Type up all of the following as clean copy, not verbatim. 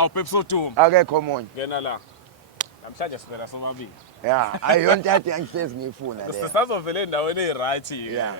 awuphepso Duma akekho omunye ngena la namhlanje sivela sobabili ya ayonto yathi angihlezi ngifuna le sisazovela endaweni eziright Yeah.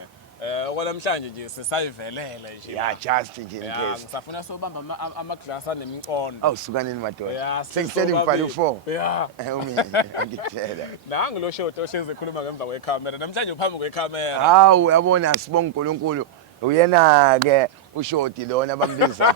okwalamhlanje nje sisayivelele nje ya just nje in ya case ngisafuna sobamba ama-glass anemcondo awusukaneni madoda Ya, sengitshela ngibhala u4 ya umini angitshela nangu lo shoti ohlezi ekhuluma ngemva kwekhamera namhlanje uphambi kwekhamera hawu yabona sibonga uNkulunkulu uyena ke ushoti lona bambiza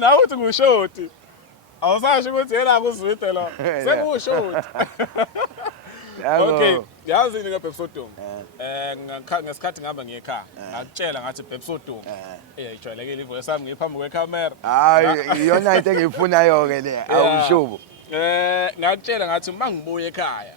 nawe uthi ngushoti awusasho ukuthi yena kuzwide la sekushoti okay yazini ngeBhebso Duma ngesikhathi ngihamba ngiyekhaya ngakutshela ngathi Bhebso Duma ijwayelekile ivoice yami ngiphambi kwekhamera hayi iyona into engiyifunayo ke le awushubo ngakutshela ngathi mangibuye ekhaya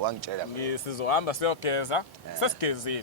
wangitshela sizohamba siyogeza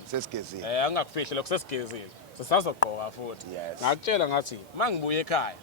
sesigezile angakufihli lokho sesigezile sisazogqoka futhi ngakutshela ngathi mangibuye ekhaya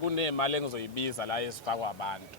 kunemali engizoyibiza la esifakwa abantu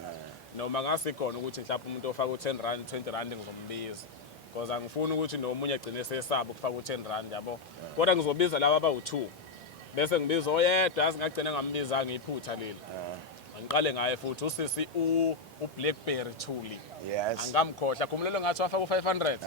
noma ngasikhona ukuthi mhlawumbe umuntu ofaka u10 rand 20 rand ngizombiza because angifuni ukuthi nomunye agcine sesaba ukufaka u10 rand yabo kodwa ngizobiza laba abawu2 bese ngibiza oyedwa asingagcina ngambiza ngiyiphutha leli ngiqale ngaye futhi usisi uBlackberry Thuli angamkhohla khumulelo ngathi wafaka u500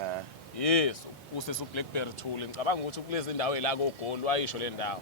yes usisi uBlackberry Thuli ngicabanga ukuthi kulezi indawo ela koGoli wayisho le ndawo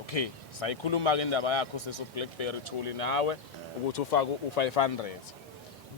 okay sayikhuluma ke indaba yakho usisi uBlackberry Thuli nawe ukuthi ufake u500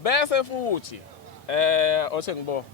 bese futhi othe ngibo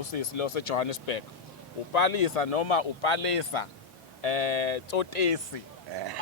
usisi lo seJohannesburg upalisa noma upalesa Tsotesi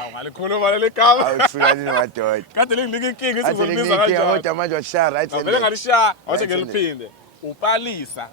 awungalikhuluma leli gama awusukanini madoda kade linginika inkinga ukuthi ngizolibiza kanjani kodwa manje washaya right vele ngalisha awuthi ngeliphinde upalisa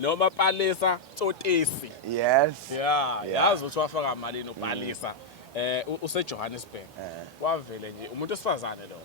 noma palesa Tsotesi yes yazi ukuthi wafaka malini upalisa useJohannesburg wavele nje umuntu osifazane lo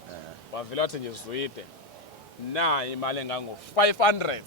wavela wathi nje Zwide nayi imali engango500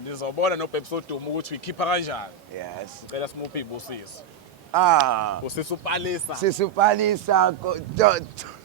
nizobona noBhebso Duma ukuthi uyikhipha kanjani yes ngicela simuphe ibusisi usisupalisa sisupalisa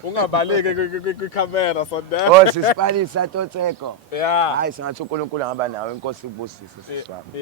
ungabaleke kwikhamera sonda sisupalisa Totseko hayi singathi uNkulunkulu angaba nawe inkosi ibusise siswami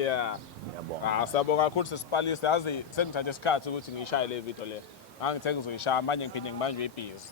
yabonga siyabonga kakhulu sisipalisa yazi sengithathe isikhathi ukuthi ngiyishaye le video le ngangithe ngizoyishaya manje ngiphinde ngibanjwe ibhizi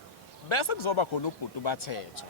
bese kuzoba khona uBhuti uBathetho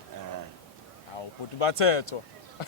uBhuti uBathetho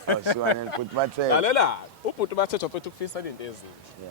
awusukaneni uBhuti uBathetho lalela uBhuti uBathetho mfethu ukufisa into ezinhle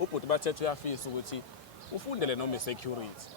uBhuti uBathetho uyafisa ukuthi ufundele noma security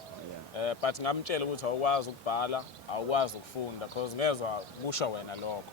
but ngamtshela ukuthi awukwazi ukubhala awukwazi ukufunda because ngezwe kusho wena lokho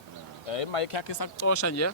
imic yakhe isakucosha nje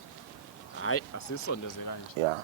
hayi asisondeze kanje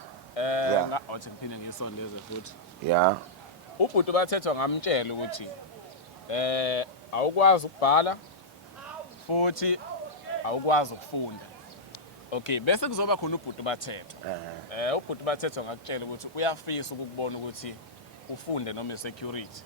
ngathi ngiphinde ngisondeze futhi uBhuti uBathetho ngamtshela ukuthi awukwazi ukubhala futhi awukwazi ukufunda okay bese kuzoba khona uBhuti uBathetho uBhuti uBathetho ngakutshela ukuthi uyafisa ukubona ukuthi ufunde noma security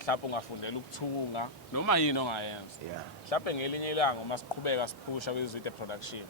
mhlawumbe ungafundela ukuthunga noma yini ongayenza mhlawumbe ngelinye ilanga uma siqhubeka siphusha kwiZwide production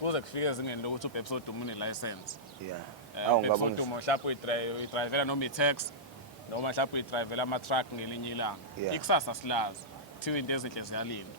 kuze kufike ezingeni lokuthi uBhebso Duma une license uBhebso Duma mhlawumbe uyidrivela noma itaxi noma mhlawumbe uyidrivela ama truck ngelinye ilanga ikusasa silazi kuthiwa into ezinhle ziyalinda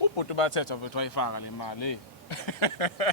uBhuti uBathetho mfethu wayifaka le mali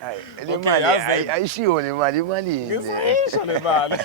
hayi le mali ayishiwo le mali imalini ngisho le mali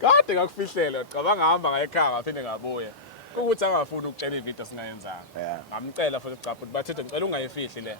kade ngakufihlela cabanga ngihamba ngayekhaya ngaphinde ngabuya ukuthi angafuni ukutshela ivideo singayenzanga ngamcela futhi cha Bhuti Bathetho ngicela ungayifihli le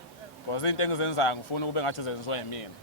because into engizenzayo ngifuna kube ngathi zenziwa yimina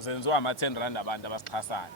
zenziwa ama10 rand abantu abasixhasayo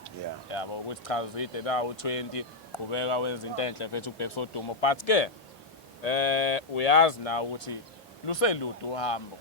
yabo ukuthi cha Zwide la u20 qhubeka wenza into enhle mfethu uBhebso Duma but ke uyazi na ukuthi luselude uhambo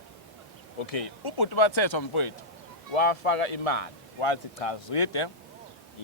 okay uBhuti uBathetho mfowethu wafaka imali wathi cha Zwide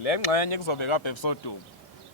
le ngxenye kuzobeka uBhebso Duma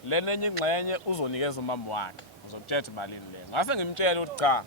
lenenye ingxenye uzonikeza umama wakhe uzokutshela malini le ngase ngimtshela ukuthi cha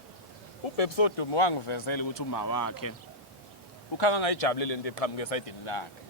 uBhebso Duma wangivezela ukuthi umama wakhe ukhanga ngayijabulele into eqhamuke esayidini lakhe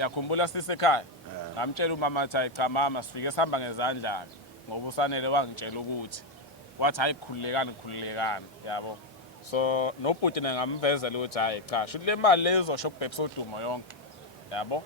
yakhumbula sisekhaya ngamtshela umama athi cha mama sifike sihamba ngezandla ngoba usanele wangitshela ukuthi wathi hayi khululekani yabo so noBhuti ngamvezela ukuthi hayi cha shuthi le mali lezosho kuBhebso Duma yonke yabo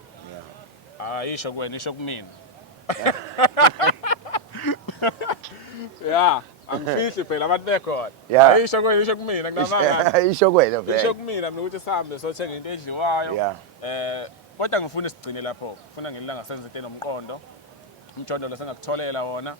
ayisho kuwena isho kumina angifihli phela abantu bekhona ayisho kuwena isho kumina nginamanga ayisho kuwena phela isho kumina mina ukuthi sihambe sothenga into edliwayo kodwa ngifuna isigcine lapho ngifuna ngelanga senze into enomqondo umjondolo sengakutholela wona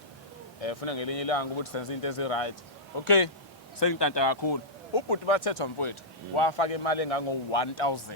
ufuna ngelinye ilanga ukuthi senze into ezi-right. Okay, sengintanta kakhulu. Ubhuti bathethwa mfowethu wafaka imali engango-1,000.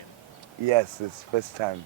Yes, it's first time.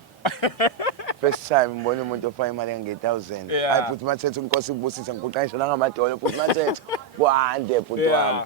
First time ngibona umuntu ofaka imali engange-1,000. Hayi futhi mathethe uNkosi ubusisa ngikuqayisha nangamadolo futhi mathethe kwande futhi wami.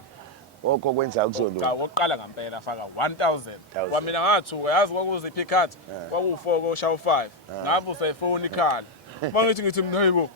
Okho kwenza kuzolunga. Cha wokuqala ngempela afaka 1,000. Kwamina ngathuka yazi kwakuziphi ikhathi kwaku4 koshawu 5. Ngabe usayifoni ikhala. Mangithi ngithi mina hayibo.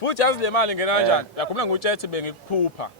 Futhi yazi le mali ngena kanjani? Yakhumbula ngutshela bengikuphupha.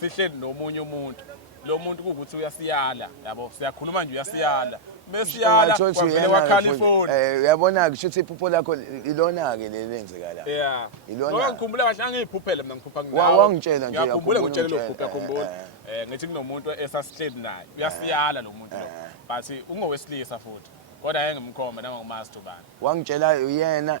Sihleli nomunye umuntu. Lo muntu ukuthi uyasiyala yabo siyakhuluma nje uyasiyala. Mesiyala kwavele wakhala ifoni. Uyabona ke shuthi iphupho lakho ilona ke lelenzeka la. Yeah. Ilona. Ngoba ngikhumbula kahle ngiyiphuphele mina ngiphupha nginawe. Wangitshela nje ngiyakhumbula ngitshele lo phupho yakhumbula. Ngithi kunomuntu esasihleli naye. Uyasiyala lo muntu lo. But ungowesilisa futhi. Kodwa ayengimkhomba nangomaster ubani. Wangitshela uyena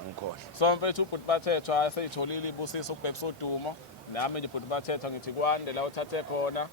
angikhohle. So mfethu ubhuti bathethwa seyitholile ibusiso kubhekisa udumo. Nami nje ubhuti bathethwa ngithi kwande la uthathe khona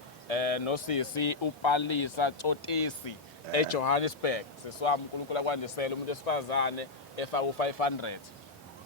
nosisi uPalisa Tsotisi eJohannesburg. Sisiwami uNkulunkulu akwandisela umuntu esifazane efaka u500.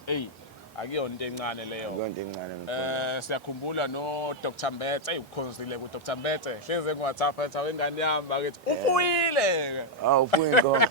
Hey, akuyona into encane leyo. Akuyona into encane mfowethu. Siyakhumbula no Dr Mbete ukhonzile ku Dr Mbete. Hleze ngiWhatsApp ethi awengane yami bakithi ufuyile. Ufuye inkomo.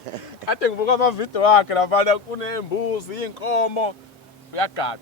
Kade ngibuka ama video wakhe lapha kunembuzi, inkomo. Uyagaxa.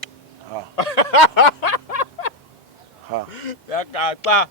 Uyagaxa.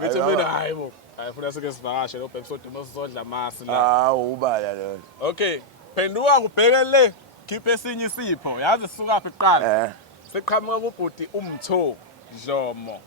Ngithi mina hayibo. Ayifuna sike sivakashe lo episode mosizodla amasi la. Ubala lo. Okay, phenduka ngubheke le, khiphe esinye isipho. Yazi sisuka phi kuqala? Seqhamuka kubhuti uMtho Dlomo.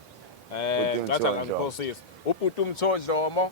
Ngathi angiphosisi. Ubhuti uMtho Dlomo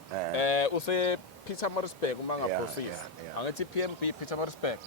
use Pietermaritzburg uma ngaphosisi. Angithi PMB Pietermaritzburg.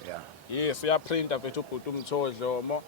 Yes, uyaprinta mfethu ubhuti uMtho Dlomo.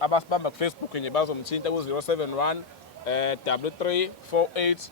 Abasibamba ku Facebook nje bazomthinta ku 071 3348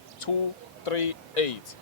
238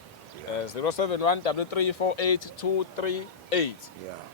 071 3348 238.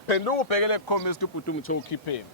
Phenduka ubhekele kukhomisa ubhuti uMtho ukhipheni.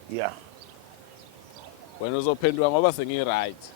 Wena uzophendula ngoba sengi-right.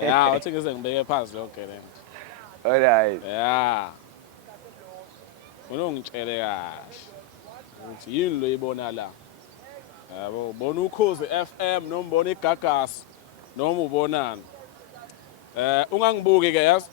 Yeah, uthi ngize ngibeke phansi lonke lento. Alright. Yeah. Ungitshele kahle. Uthi yini lo ibona la? Yabo, ubona Ukhozi FM noma ubona iGagas noma ubonani. Ungangibuki ke yazi?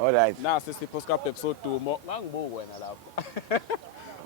Alright. Nasi isipho sika episode Dumo, ngangibuki wena lapho.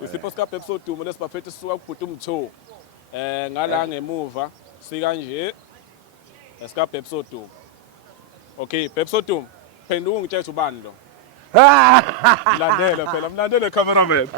Isipho sika episode Dumo lesibaphethe sisuka kubhuti uMtho. Ngala ngemuva sika nje esika episode Dumo. Okay, episode Dumo. Phenduka ungitshela ubani lo. Landele phela, mlandele cameraman.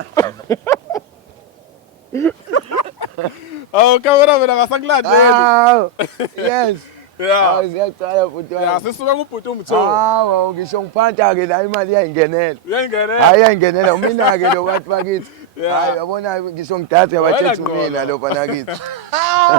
Oh, cameraman akasakulandeli. Yes. Yeah. Siyacala futhi wami. Sisuka kubhuti uMtho. Ngisho ngiphatha ke la imali iyayingenela. Uyayingenela? Hayi iyayingenela mina ke lo bathi bakithi. Hayi yabona ngisho ngidathe abathethe mina lo bana kithi.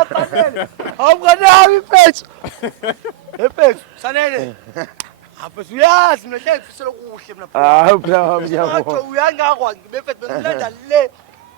Fanele. Awukanami mfethu. Mfethu, sanele. Apho uyazi mina hle ngifisela okuhle mina. Bravo ngiyabona. Ngathi uyangakwa ngibefethu bengilanda le.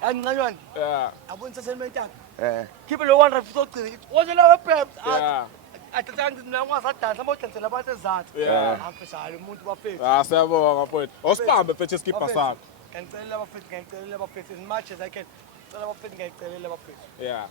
Yangincanywana. Yeah. Yabona settlement yakhe. Khiphe lo 100 futhi ogcina. Woze lawe preps. Yeah. Athathangi mina ngwasadansa amodlansela abantu ezathu. Yeah. Amfisala umuntu bafethu. Siyabonga mfowethu. Osibambe mfethu iskipha sakho. Ngicelela abafethu as much as I can. Ngicela abafethu ngiyacelela abafethu. Yeah.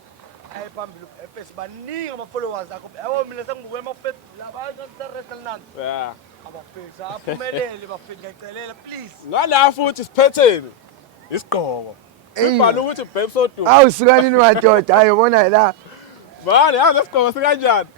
Hayi phambili efethu baningi ama followers akho. Yabo mina sengibuke amafethu labantu abaserestoranti. Yeah. Abafethu aphumelele bafethu ngiyacelela please. Ngala futhi siphetheni isigqoko. Sibhala ukuthi episode Dumo. Awusikanini madoda hayi ubona la. Bani yazi isigqoko sikanjani?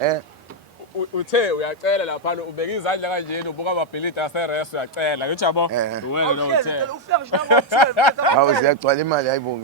Uthe uyacela lapha ubeka izandla kanjeni ubuka amabhilidi aserest uyacela ngithi yabo wena no uthe ufika ngisho nango-12 Hawu siyagcwala imali hayibo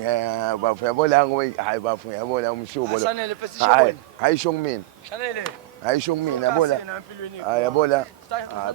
bafu yabona ngoba hayi bafu yabona umshubo lo. Shanele fesi shobona. Hayi sho kumina. Shanele. Hayi sho kumina yabona. Hayi yabona.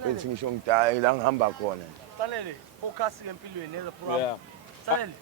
Phethi ngisho ngidaya la ngihamba khona. Shanele focus empilweni neza program. Shanele.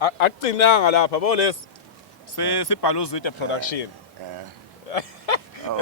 Akugcinanga lapha bo lesi sibhala uZwide production.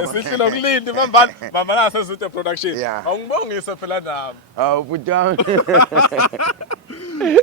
Esihlilo kulindi bamba la seZwide production. Awungibongise phela nami. Hawu butang.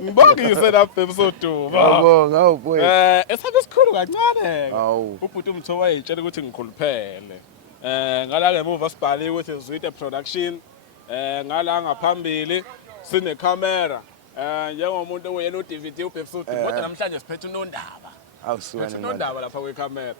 Ngibongise lapha episode Dumo. Ngibonga awuboy. Esabe sikhulu kancane. Hawu. Ubhuti uMtho wayitshela ukuthi ngikhuluphele. Ngala ngemuva sibhaliwe ukuthi Zwide production. Ngala ngaphambili sine camera. Njengomuntu oyena uDVD uBheksuthi kodwa namhlanje siphethe unondaba. awusuka Sinondaba lapha kwekhamera.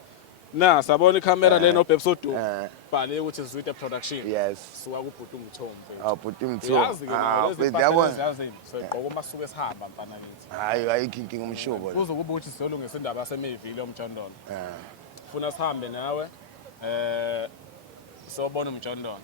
Na sabona ikhamera le no Bebsodu. Bhale ukuthi Zwide production. Yes. Suka kubhuti umthombo. Awubhuti umtho. Yazi ke nawo lezi Bese yabona. Yazini. So igqoka masuke sihamba mfana kithi. Hayi ayikho inkinga umshubo. Kuzokuba ukuthi sizolungisa indaba yaseMayville yomjondolo. Ufuna sihambe nawe sobona umjondolo.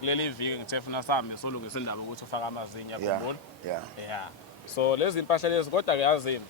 Kuleli viki ngithe funa sihambe solungisa indaba ukuthi ufaka amazinya kumbona. Yeah. So lezi impahla lezi kodwa ke yazini.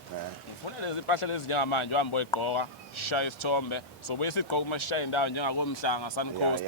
Ngifuna lezi impahla lezi njengamanje uhamba oyigqoka, shaya isithombe, sobuye sigqoka uma sishaya indawo njengakomhlanga Sun Coast.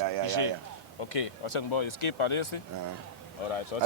Okay, wathi ngibo iskipper lesi. Alright, so